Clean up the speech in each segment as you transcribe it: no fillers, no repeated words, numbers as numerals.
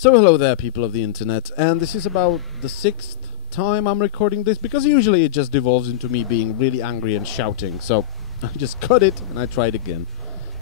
So hello there, people of the internet, and this is about the 6th time I'm recording this, because usually it just devolves into me being really angry and shouting, so I just cut it and I try it again.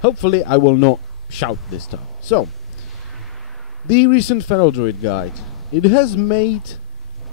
Hopefully I will not shout this time. So, the recent Feral Druid guide. It has made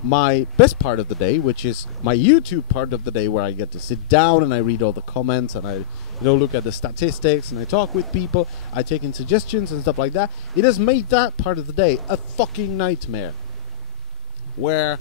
my best part of the day, which is my YouTube part of the day, where I get to sit down and I read all the comments and I look at the statistics and I talk with people, I take in suggestions and stuff like that. It has made that part of the day a fucking nightmare, where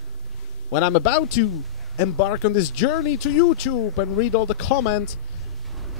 when I'm about to embark on this journey to YouTube and read all the comments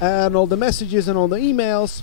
and all the messages and all the emails,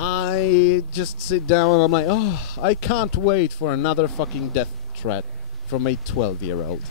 I just sit down and I'm like, oh, I can't wait for another fucking death threat from a 12-year-old.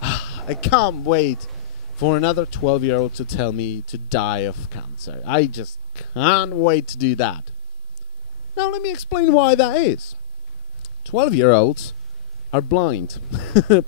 I can't wait for another 12-year-old to tell me to die of cancer. I just can't wait to do that. Now let me explain why that is. 12-year-olds are blind,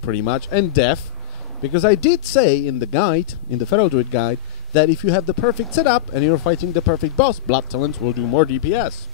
pretty much, and deaf, because I did say in the guide, in the Feral Druid guide, that if you have the perfect setup and you're fighting the perfect boss, Bloodtalons will do more DPS.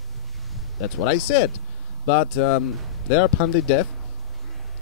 That's what I said. But they are apparently deaf,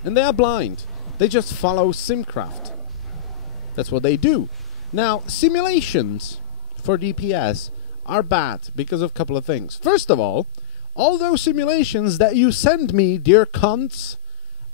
and they are blind. They just follow Simcraft. That's what they do. Now, simulations for DPS are bad because of a couple of things. First of all those simulations that you send me, dear cunts,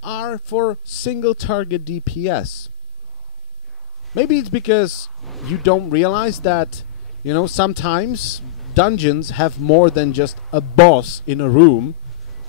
are for single target DPS. Maybe it's because you don't realize that, you know, sometimes dungeons have more than just a boss in a room,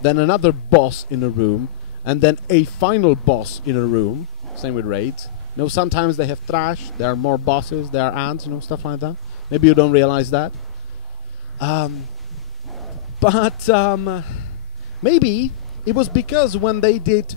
then another boss in a room, and then a final boss in a room. Same with raids. You know, sometimes they have trash, there are more bosses, there are ants, you know, stuff like that. Maybe you don't realize that. Maybe it was because when they did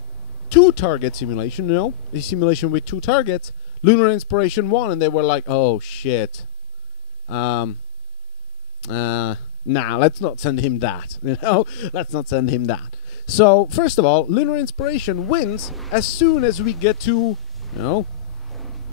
two-target simulation, you know, a simulation with two targets, Lunar Inspiration won, and they were like, oh shit. Nah, let's not send him that, you know? Let's not send him that. So, first of all, Lunar Inspiration wins as soon as we get to, you know,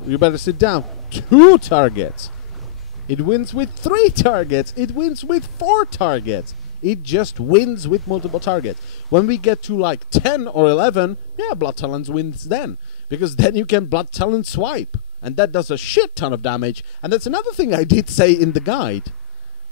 you better sit down, 2 targets. It wins with 3 targets. It wins with 4 targets. It just wins with multiple targets. When we get to like 10 or 11, yeah, Bloodtalons wins then. Because then you can Bloodtalon swipe. And that does a shit ton of damage. And that's another thing I did say in the guide.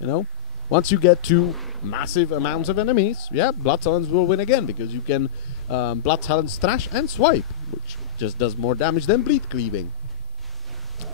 You know? Once you get to massive amounts of enemies, yeah, Bloodtalons will win again, because you can Bloodtalons thrash and swipe, which just does more damage than bleed cleaving.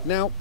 Now,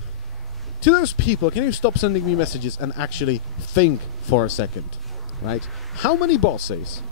to those people, can you stop sending me messages and actually think for a second, right? How many bosses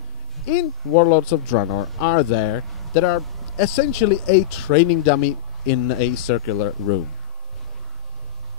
in Warlords of Draenor are there that are essentially a training dummy in a circular room?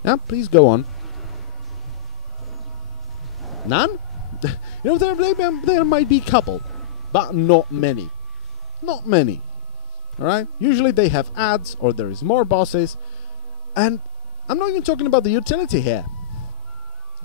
Now, please go on. None? You know, there might be a couple, but not many. Not many. Alright? Usually they have ads, or there is more bosses, and I'm not even talking about the utility here.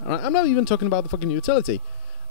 Alright? I'm not even talking about the fucking utility.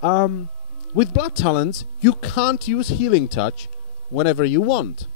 With Bloodtalons, you can't use Healing Touch whenever you want.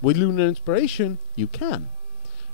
With Lunar Inspiration, you can.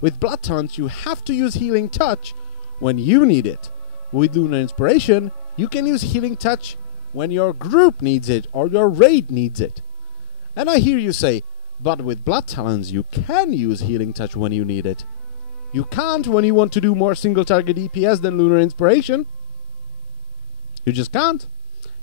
With Bloodtalons, you have to use Healing Touch when you need it. With Lunar Inspiration, you can use Healing Touch when your group needs it or your raid needs it. And I hear you say, but with Bloodtalons you can use Healing Touch when you need it. You can't when you want to do more single target DPS than Lunar Inspiration. You just can't.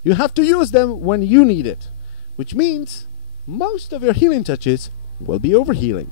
You have to use them when you need it. Which means most of your healing touches will be overhealing.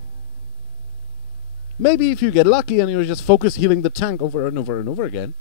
Maybe if you get lucky and you're just focus healing the tank over and over and over again,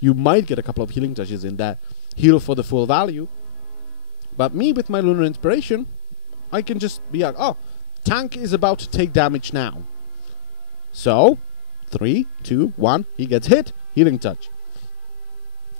you might get a couple of healing touches in that heal for the full value. But me, with my Lunar Inspiration, I can just be like, oh, tank is about to take damage now. So, 3, 2, 1, he gets hit, healing touch.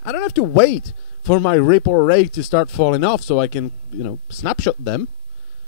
I don't have to wait for my rip or raid to start falling off so I can, you know, snapshot them.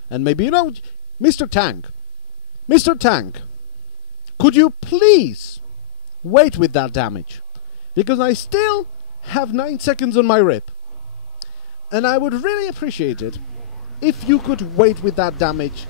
And maybe, you know, Mr. Tank, could you please wait with that damage? Because I still have 9 seconds on my rip. And I would really appreciate it if you could wait with that damage.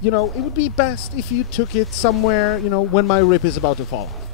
You know, it would be best if you took it somewhere, you know, when my rip is about to fall off.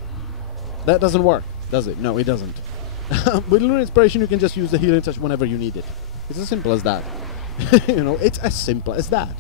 That doesn't work, does it? No, it doesn't. With Lunar Inspiration, you can just use the Healing Touch whenever you need it. It's as simple as that. You know, it's as simple as that.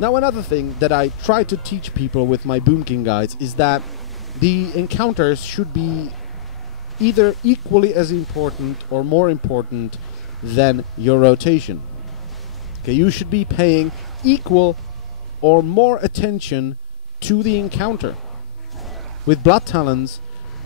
Now, another thing that I try to teach people with my Boom King guides is that the encounters should be either equally as important or more important than your rotation. Okay, you should be paying equal or more attention to the encounter. With Bloodtalons,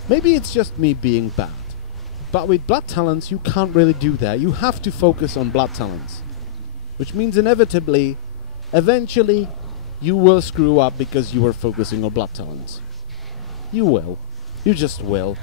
maybe it's just me being bad, but with Bloodtalons you can't really do that. You have to focus on Bloodtalons, which means inevitably, eventually, you will screw up because you are focusing on Bloodtalons. You will. You just will.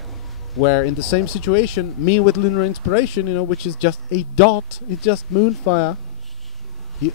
Where in the same situation, me with Lunar Inspiration, you know, which is just a dot, it's just Moonfire,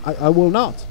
I will not.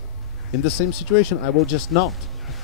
In the same situation, I will just not.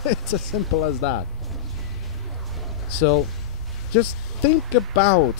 It's as simple as that. So, just think about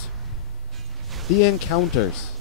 the encounters.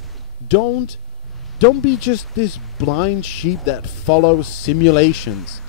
Don't be just this blind sheep that follows simulations.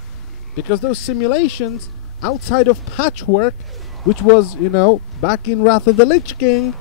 Because those simulations, outside of Patchwork, which was, you know, back in Wrath of the Lich King,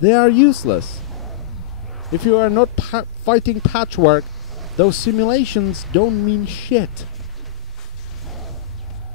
they are useless. If you are not fighting Patchwork, those simulations don't mean shit.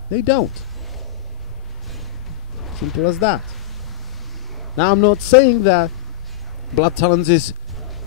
They don't. Simple as that. Now, I'm not saying that Bloodtalons is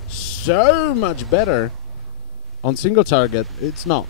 so much better on single target. It's not.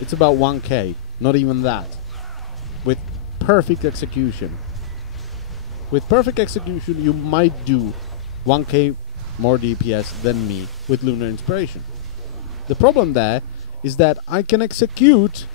It's about 1k, not even that. With perfect execution. With perfect execution, you might do 1k more DPS than me with Lunar Inspiration. The problem there is that I can execute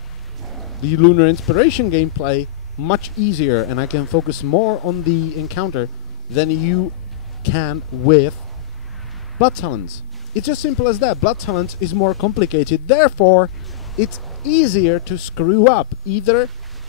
the Lunar Inspiration gameplay much easier, and I can focus more on the encounter than you can with Bloodtalons. It's just simple as that. Bloodtalons is more complicated, therefore it's easier to screw up either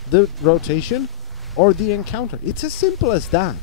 the rotation or the encounter. It's as simple as that.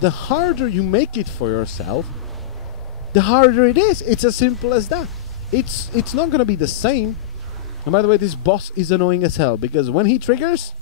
The harder you make it for yourself, the harder it is. It's as simple as that. It's not gonna be the same. And by the way, this boss is annoying as hell, because when he triggers,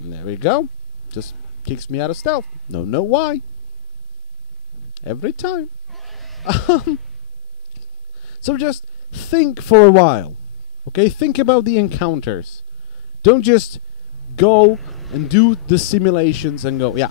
there we go, just kicks me out of stealth. Don't know why. Every time. So just think for a while. Okay, think about the encounters. Don't just go and do the simulations and go, yeah,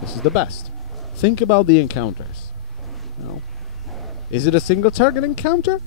this is the best. Think about the encounters. You know, is it a single target encounter?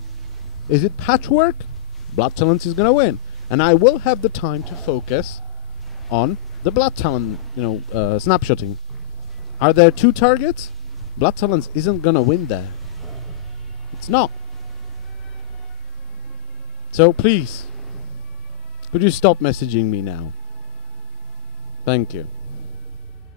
Is it Patchwork? Bloodtalons is gonna win, and I will have the time to focus on the Bloodtalon, you know, snapshotting. Are there 2 targets? Bloodtalons isn't gonna win there. It's not. So please, could you stop messaging me now? Thank you.